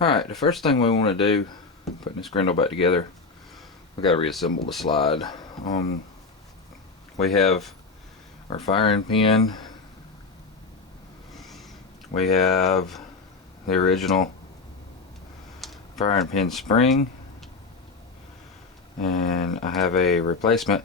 Alright, the first thing we want to do, putting this Grendel back together, we got to reassemble the slide. We have our firing pin, we have the original firing pin spring, and I have a replacement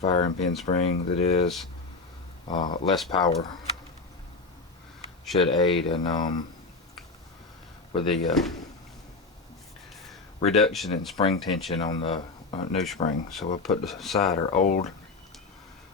firing pin spring that is less power. Should aid in with the reduction in spring tension on the new spring. So we'll put aside our old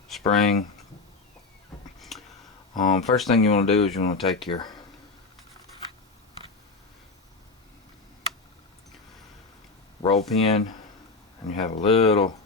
spring. First thing you want to do is you want to take your roll pin, and you have a little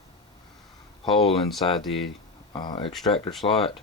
hole inside the extractor slot.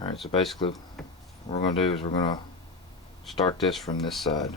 Alright, so basically what we're going to do is we're going to start this from this side.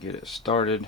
Get it started.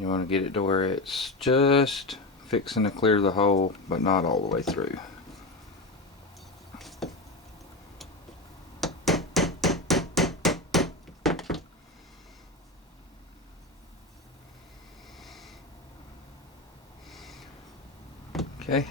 You want to get it to where it's just fixing to clear the hole, but not all the way through. Okay.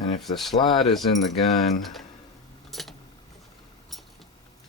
And if the slide is in the gun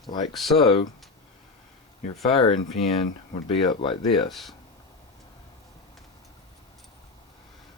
like so, your firing pin would be up like this.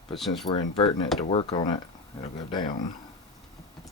But since we're inverting it to work on it, it'll go down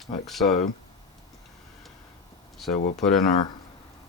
like so. So we'll put in our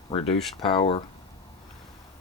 reduced power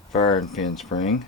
firing pin spring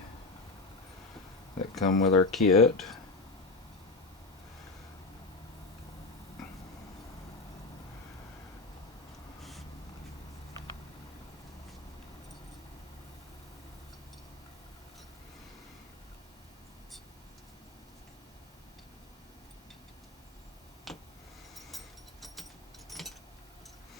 that come with our kit.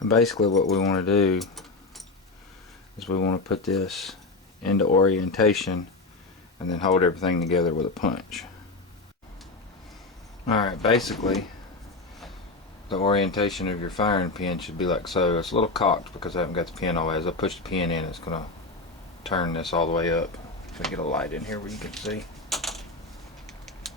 And basically what we want to do is we want to put this into orientation and then hold everything together with a punch. Alright, basically the orientation of your firing pin should be like so. It's a little cocked because I haven't got the pin all the way. As I push the pin in, it's going to turn this all the way up. If I get a light in here where you can see.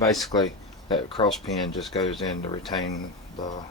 Basically that cross pin just goes in to retain the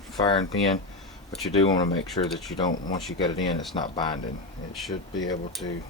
firing pin, but you do want to make sure that you don't, once you get it in, it's not binding. It should be able to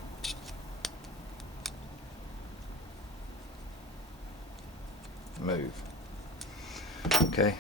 move. Okay.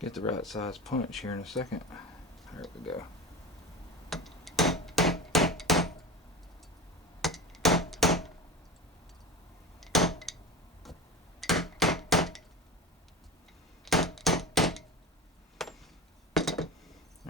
Get the right size punch here in a second. There we go.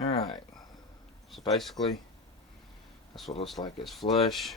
Alright, so basically that's what it looks like. It's flush.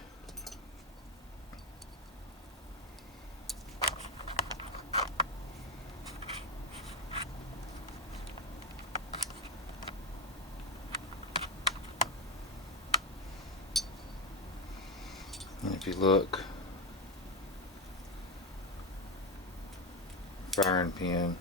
And if you look, firing pin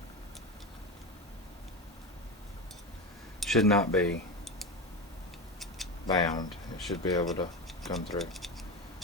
should not be bound. It should be able to come through.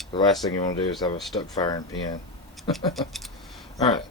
The last thing you want to do is have a stuck firing pin. Alright.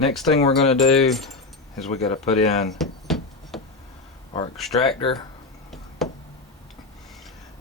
Next thing we're going to do is we got to put in our extractor.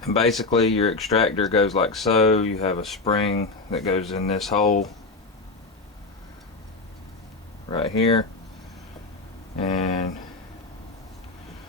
And basically your extractor goes like so. You have a spring that goes in this hole right here, and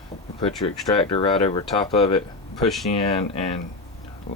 you put your extractor right over top of it, push in, and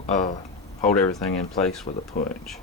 hold everything in place with a punch.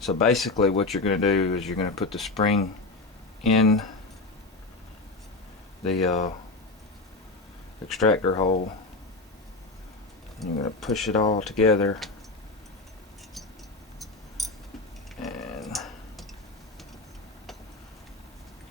So basically what you're going to do is you're going to put the spring in the extractor hole, and you're going to push it all together and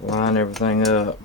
line everything up.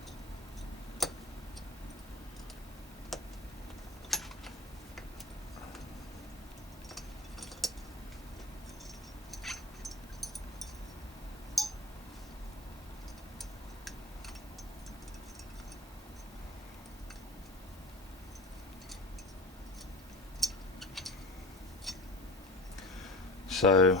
So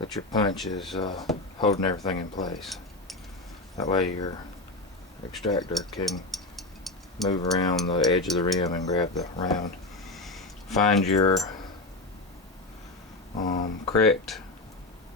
that your punch is holding everything in place. That way your extractor can move around the edge of the rim and grab the round. Find your correct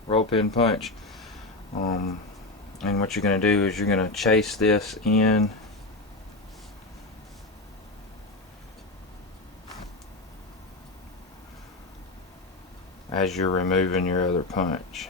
roll pin punch, and what you're going to do is you're going to chase this in as you're removing your other punch.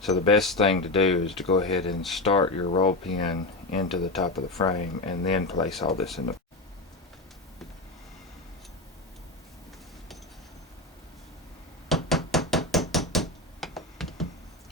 So the best thing to do is to go ahead and start your roll pin into the top of the frame and then place all this in the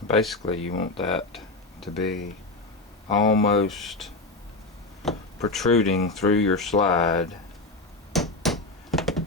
basically you want that to be almost protruding through your slide,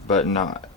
but not.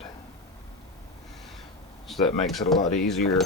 So that makes it a lot easier.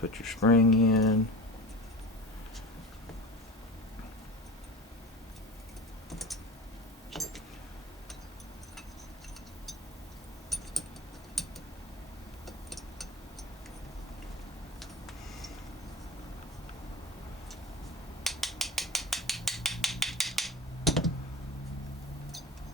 Put your spring in.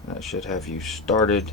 That should have you started.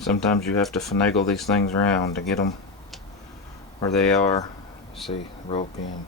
Sometimes you have to finagle these things around to get them where they are. See, roll pin.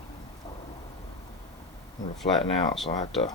It'll flatten out, so I have to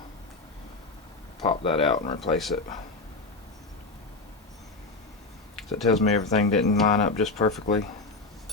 pop that out and replace it. So it tells me everything didn't line up just perfectly.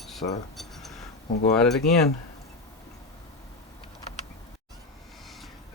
So we'll go at it again.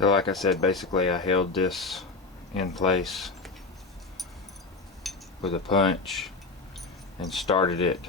So like I said, basically I held this in place with a punch and started it,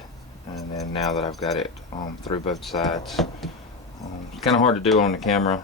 and then now that I've got it through both sides, it's kind of hard to do on the camera.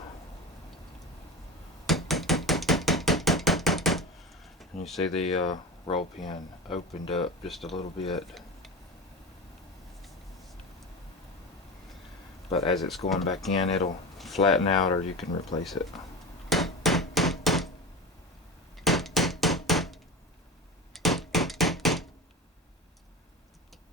And you see the roll pin opened up just a little bit, but as it's going back in it'll flatten out, or you can replace it.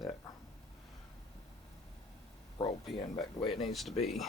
That roll pin back the way it needs to be.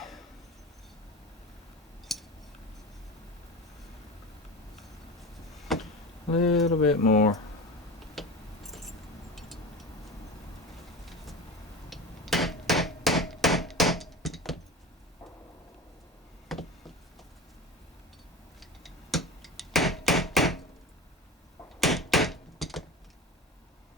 A little bit more.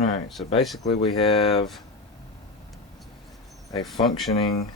Alright, so basically we have a functioning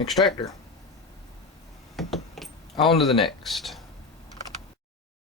extractor. On to the next.